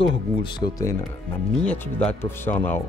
maiores orgulhos que eu tenho na minha atividade profissional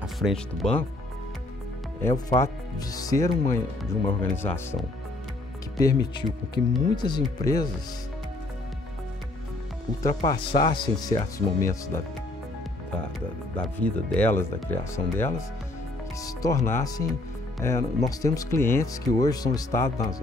à frente do banco é o fato de ser de uma organização que permitiu com que muitas empresas ultrapassassem certos momentos da vida delas, da criação delas, que se tornassem... nós temos clientes que hoje são listados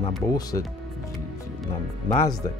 na bolsa, na Nasdaq,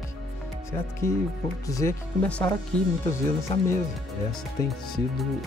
certo? Que, vou dizer, que começaram aqui muitas vezes nessa mesa. Essa tem sido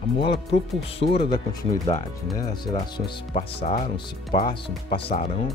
a mola propulsora da continuidade, né? As gerações se passaram, se passam, passarão,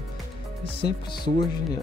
e sempre surgem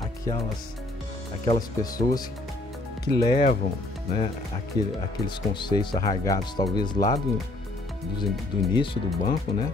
aquelas pessoas que levam, né, aqueles conceitos arraigados talvez lá do início do banco, né,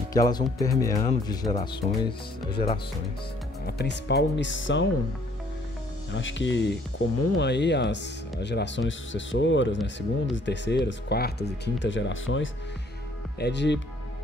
e que elas vão permeando de gerações a gerações. A principal missão, acho que comum aí às gerações sucessoras, né, segundas e terceiras, quartas e quintas gerações, é de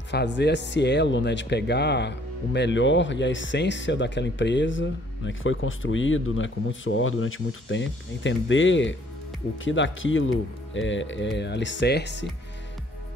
fazer esse elo, né, de pegar o melhor e a essência daquela empresa, né, que foi construído, né, com muito suor durante muito tempo, entender o que daquilo é alicerce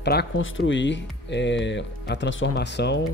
para construir a transformação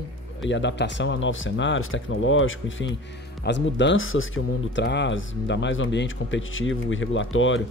e adaptação a novos cenários tecnológicos, enfim, as mudanças que o mundo traz, ainda mais no ambiente competitivo e regulatório,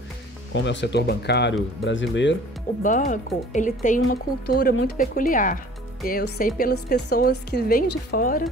como é o setor bancário brasileiro. O banco, ele tem uma cultura muito peculiar. Eu sei pelas pessoas que vêm de fora,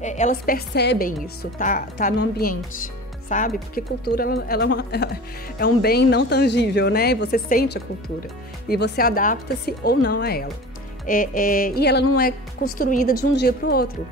elas percebem isso, tá no ambiente, sabe? Porque cultura ela é um bem não tangível, né? Você sente a cultura e você adapta-se ou não a ela. E ela não é construída de um dia para o outro,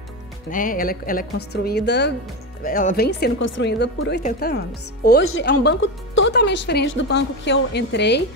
né? Ela é construída, ela vem sendo construída por 80 anos. Hoje é um banco totalmente diferente do banco que eu entrei,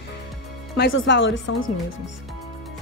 mas os valores são os mesmos,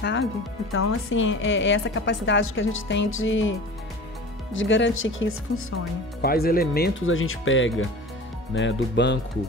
sabe? Então, assim, é essa capacidade que a gente tem de garantir que isso funcione. Quais elementos a gente pega, né, do banco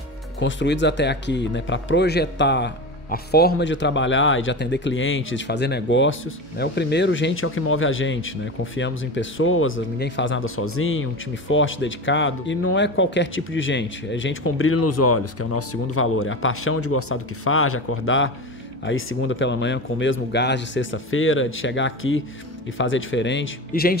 construídos até aqui, né, para projetar a forma de trabalhar e de atender clientes, de fazer negócios, né? O primeiro, gente, é o que move a gente, né? Confiamos em pessoas, ninguém faz nada sozinho, um time forte, dedicado. E não é qualquer tipo de gente, é gente com brilho nos olhos, que é o nosso segundo valor. É a paixão de gostar do que faz, de acordar aí segunda pela manhã com o mesmo gás de sexta-feira, de chegar aqui e fazer diferente. E gente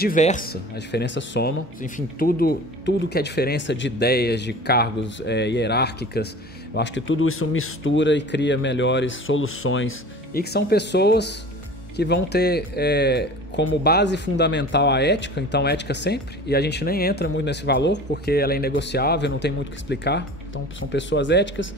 diversa, as diferenças somam. Enfim, tudo que é diferença de ideias, de cargos hierárquicas, eu acho que tudo isso mistura e cria melhores soluções. E que são pessoas que vão ter como base fundamental a ética, então ética sempre. E a gente nem entra muito nesse valor, porque ela é inegociável, não tem muito o que explicar. Então são pessoas éticas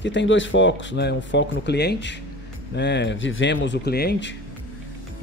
que têm dois focos, né? Um foco no cliente, né? Vivemos o cliente,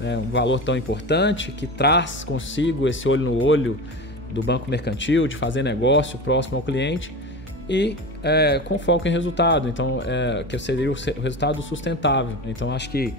um valor tão importante que traz consigo esse olho no olho do banco mercantil, de fazer negócio próximo ao cliente e com foco em resultado, então que seria o resultado sustentável. Então acho que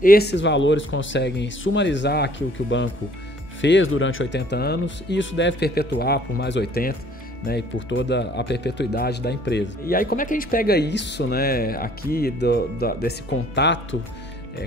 esses valores conseguem sumarizar aquilo que o banco fez durante 80 anos e isso deve perpetuar por mais 80, né, e por toda a perpetuidade da empresa. E aí como é que a gente pega isso, né, aqui desse contato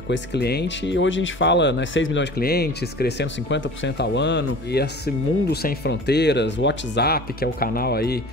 com esse cliente? E hoje a gente fala, né, 6 milhões de clientes, crescendo 50% ao ano, e esse mundo sem fronteiras, o WhatsApp, que é o canal aí,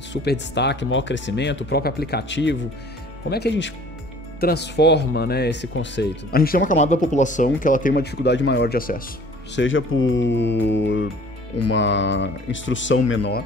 super destaque, maior crescimento, o próprio aplicativo. Como é que a gente transforma, né, esse conceito? A gente tem uma camada da população que ela tem uma dificuldade maior de acesso, seja por uma instrução menor,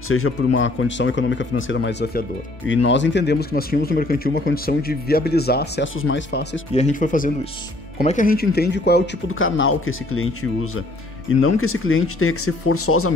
seja por uma condição econômica financeira mais desafiadora. E nós entendemos que nós tínhamos no mercantil uma condição de viabilizar acessos mais fáceis e a gente foi fazendo isso. Como é que a gente entende qual é o tipo do canal que esse cliente usa? E não que esse cliente tenha que ser forçado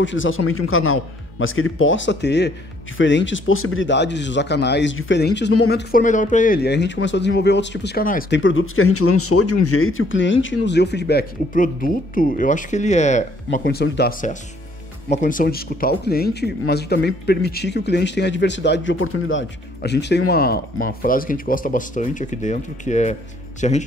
a utilizar somente um canal, mas que ele possa ter diferentes possibilidades de usar canais diferentes no momento que for melhor para ele. E aí a gente começou a desenvolver outros tipos de canais. Tem produtos que a gente lançou de um jeito e o cliente nos deu feedback. O produto, eu acho que ele é uma condição de dar acesso, uma condição de escutar o cliente, mas de também permitir que o cliente tenha diversidade de oportunidade. A gente tem uma frase que a gente gosta bastante aqui dentro, que é: se a gente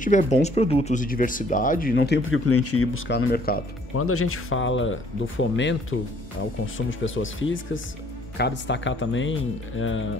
tiver bons produtos e diversidade, não tem por que o cliente ir buscar no mercado. Quando a gente fala do fomento ao consumo de pessoas físicas, cabe destacar também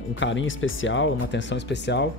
um carinho especial, uma atenção especial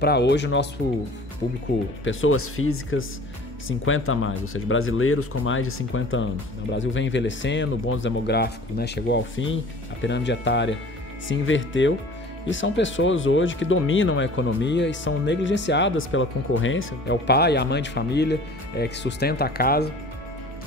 para hoje o nosso público, pessoas físicas 50 a mais, ou seja, brasileiros com mais de 50 anos. O Brasil vem envelhecendo, o bônus demográfico, né, chegou ao fim, a pirâmide etária se inverteu e são pessoas hoje que dominam a economia e são negligenciadas pela concorrência. É o pai, a mãe de família, que sustenta a casa,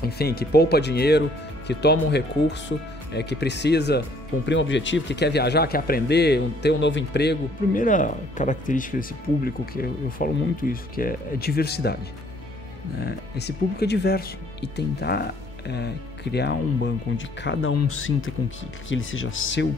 enfim, que poupa dinheiro, que toma um recurso, que precisa cumprir um objetivo, que quer viajar, quer aprender, ter um novo emprego. A primeira característica desse público, que eu falo muito isso, que é diversidade. Esse público é diverso e tentar criar um banco onde cada um sinta com que ele seja seu,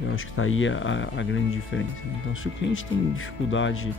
eu acho que está aí a grande diferença. Então, se o cliente tem dificuldade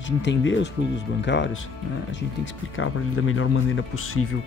de entender os produtos bancários, né, a gente tem que explicar para ele da melhor maneira possível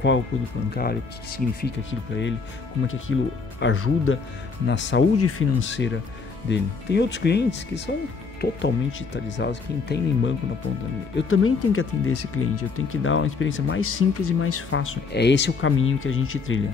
qual é o produto bancário, o que significa aquilo para ele, como é que aquilo ajuda na saúde financeira dele. Tem outros clientes que são totalmente digitalizados, que entendem banco na ponta da linha. Eu também tenho que atender esse cliente, eu tenho que dar uma experiência mais simples e mais fácil. Esse é o caminho que a gente trilha,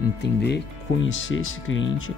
entender, conhecer esse cliente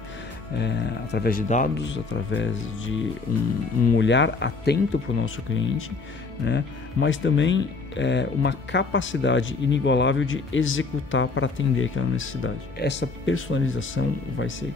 através de dados, através de um olhar atento para o nosso cliente, né? Mas também uma capacidade inigualável de executar para atender aquela necessidade. Essa personalização vai ser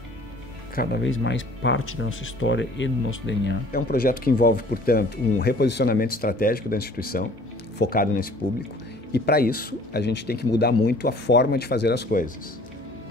cada vez mais parte da nossa história e do nosso DNA. É um projeto que envolve, portanto, um reposicionamento estratégico da instituição, focado nesse público, e para isso a gente tem que mudar muito a forma de fazer as coisas.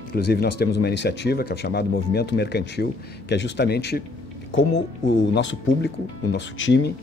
Inclusive nós temos uma iniciativa que é o chamado Movimento Mercantil, que é justamente como o nosso público, o nosso time,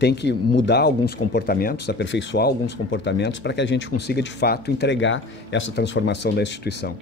tem que mudar alguns comportamentos, aperfeiçoar alguns comportamentos para que a gente consiga de fato entregar essa transformação da instituição.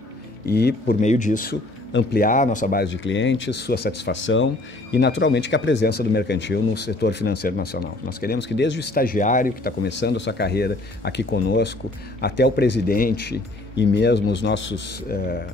E por meio disso ampliar a nossa base de clientes, sua satisfação e, naturalmente, que a presença do mercantil no setor financeiro nacional. Nós queremos que desde o estagiário que está começando a sua carreira aqui conosco, até o presidente e mesmo os nossos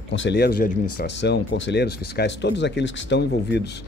conselheiros de administração, conselheiros fiscais, todos aqueles que estão envolvidos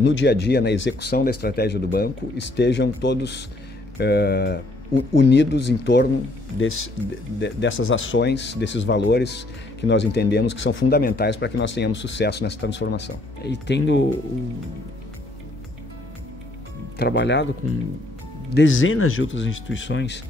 no dia a dia, na execução da estratégia do banco, estejam todos unidos em torno dessas ações, desses valores que nós entendemos que são fundamentais para que nós tenhamos sucesso nessa transformação. E tendo trabalhado com dezenas de outras instituições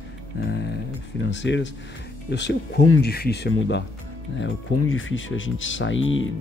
financeiras, eu sei o quão difícil é mudar, o quão difícil é a gente sair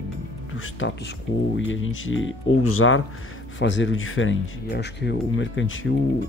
do status quo e a gente ousar fazer o diferente. E acho que o mercantil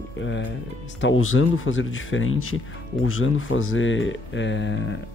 está ousando fazer o diferente, ousando fazer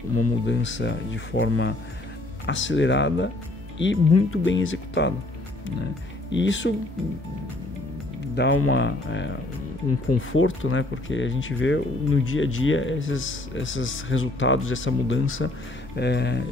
uma mudança de forma acelerada e muito bem executada, né? E isso dá um conforto, né? Porque a gente vê no dia a dia esses resultados, essa mudança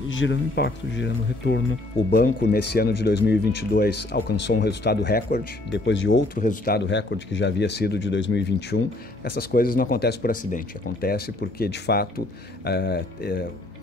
gerando impacto, gerando retorno. O banco, nesse ano de 2022, alcançou um resultado recorde, depois de outro resultado recorde que já havia sido de 2021. Essas coisas não acontecem por acidente, acontece porque, de fato,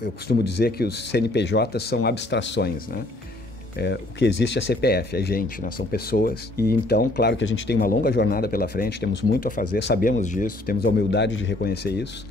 eu costumo dizer que os CNPJs são abstrações, né? O que existe é CPF, é gente, né? São pessoas. E então, claro que a gente tem uma longa jornada pela frente, temos muito a fazer, sabemos disso, temos a humildade de reconhecer isso.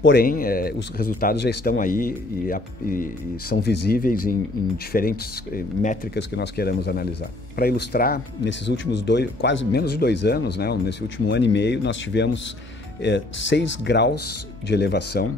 Porém, os resultados já estão aí e são visíveis em diferentes métricas que nós queremos analisar. Para ilustrar, nesses últimos quase menos de 2 anos, né? Nesse último ano e meio, nós tivemos 6 graus de elevação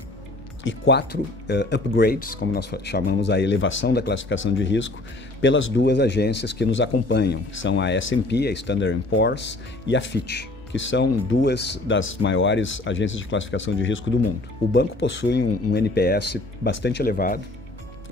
e 4 upgrades, como nós chamamos a elevação da classificação de risco, pelas 2 agências que nos acompanham, que são a S&P, a Standard & Poor's, e a Fitch, que são 2 das maiores agências de classificação de risco do mundo. O banco possui um NPS bastante elevado,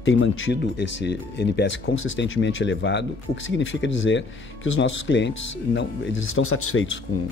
tem mantido esse NPS consistentemente elevado, o que significa dizer que os nossos clientes eles estão satisfeitos com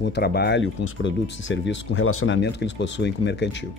o trabalho, com os produtos e serviços, com o relacionamento que eles possuem com o mercantil.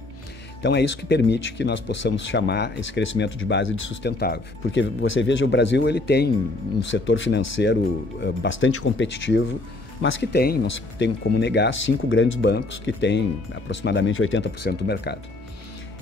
Então é isso que permite que nós possamos chamar esse crescimento de base de sustentável. Porque você veja, o Brasil ele tem um setor financeiro bastante competitivo, mas que não se tem como negar, 5 grandes bancos que têm aproximadamente 80% do mercado.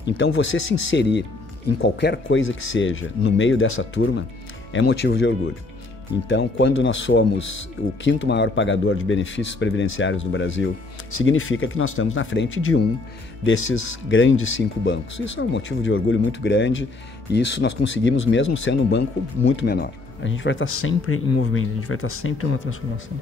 Então você se inserir em qualquer coisa que seja no meio dessa turma é motivo de orgulho. Então, quando nós somos o 5º maior pagador de benefícios previdenciários do Brasil, significa que nós estamos na frente de um desses grandes 5 bancos. Isso é um motivo de orgulho muito grande e isso nós conseguimos mesmo sendo um banco muito menor. A gente vai estar sempre em movimento, a gente vai estar sempre numa transformação.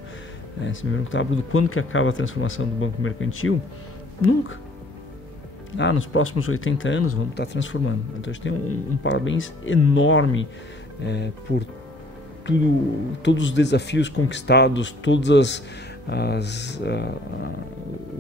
Se me perguntar, Bruno, quando que acaba a transformação do banco mercantil, Nunca. Nos próximos 80 anos vamos estar transformando. Então a gente tem um parabéns enorme por todos os desafios conquistados, todos os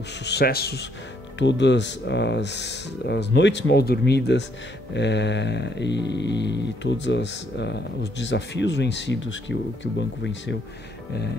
sucessos, todas as noites mal dormidas e todos os desafios vencidos que o banco venceu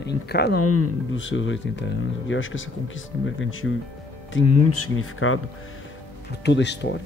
em cada um dos seus 80 anos. E eu acho que essa conquista do mercantil tem muito significado por toda a história,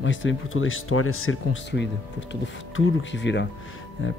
mas também por toda a história ser construída, por todo o futuro que virá,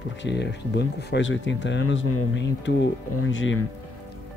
porque o banco faz 80 anos num momento onde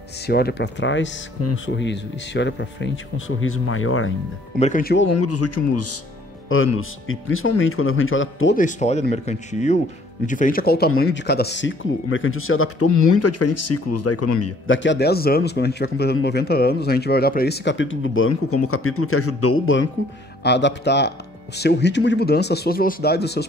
se olha para trás com um sorriso e se olha para frente com um sorriso maior ainda. O mercantil, ao longo dos últimos anos, e principalmente quando a gente olha toda a história do mercantil, indiferente a qual o tamanho de cada ciclo, o mercantil se adaptou muito a diferentes ciclos da economia. Daqui a 10 anos, quando a gente estiver completando 90 anos, a gente vai olhar para esse capítulo do banco como o capítulo que ajudou o banco a adaptar o seu ritmo de mudança, as suas velocidades, os seus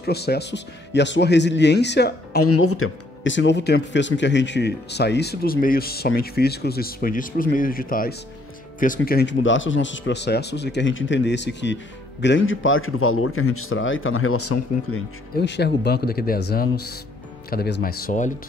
processos e a sua resiliência a um novo tempo. Esse novo tempo fez com que a gente saísse dos meios somente físicos e se expandisse para os meios digitais, fez com que a gente mudasse os nossos processos e que a gente entendesse que grande parte do valor que a gente extrai está na relação com o cliente. Eu enxergo o banco daqui a 10 anos cada vez mais sólido,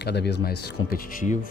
cada vez mais competitivo,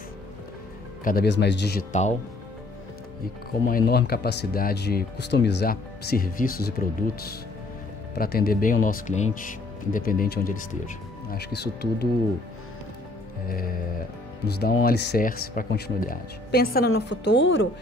cada vez mais digital e com uma enorme capacidade de customizar serviços e produtos para atender bem o nosso cliente, independente de onde ele esteja. Acho que isso tudo nos dá um alicerce para a continuidade. Pensando no futuro,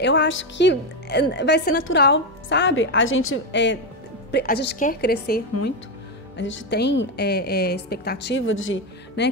eu acho que vai ser natural, sabe? A gente quer crescer muito, a gente tem expectativa de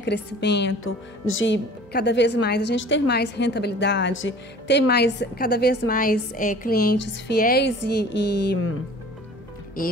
crescimento, de cada vez mais a gente ter mais rentabilidade, ter cada vez mais clientes fiéis e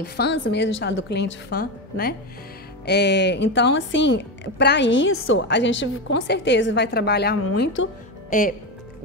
fãs mesmo, a gente fala do cliente fã, né? Então, assim, para isso, a gente com certeza vai trabalhar muito,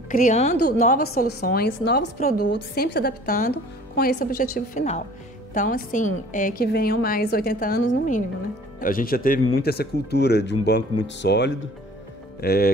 criando novas soluções, novos produtos, sempre se adaptando com esse objetivo final. Então, assim, que venham mais 80 anos no mínimo, né? A gente já teve muito essa cultura de um banco muito sólido,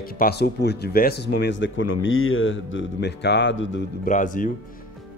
que passou por diversos momentos da economia, do mercado, do Brasil,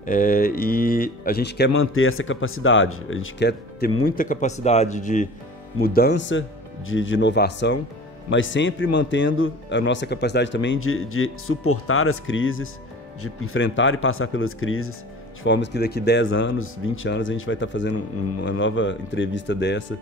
e a gente quer manter essa capacidade. A gente quer ter muita capacidade de mudança, de inovação, mas sempre mantendo a nossa capacidade também de suportar as crises, de enfrentar e passar pelas crises, de forma que daqui 10 anos, 20 anos, a gente vai estar fazendo uma nova entrevista dessa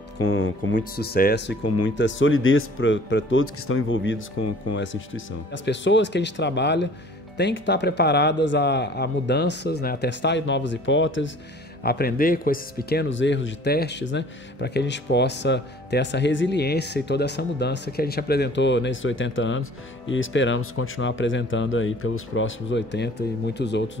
com muito sucesso e com muita solidez para todos que estão envolvidos com essa instituição. As pessoas que a gente trabalha têm que estar preparadas a mudanças, a testar novas hipóteses, a aprender com esses pequenos erros de testes, para que a gente possa ter essa resiliência e toda essa mudança que a gente apresentou nesses 80 anos e esperamos continuar apresentando aí pelos próximos 80 e muitos outros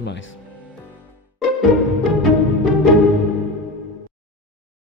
mais.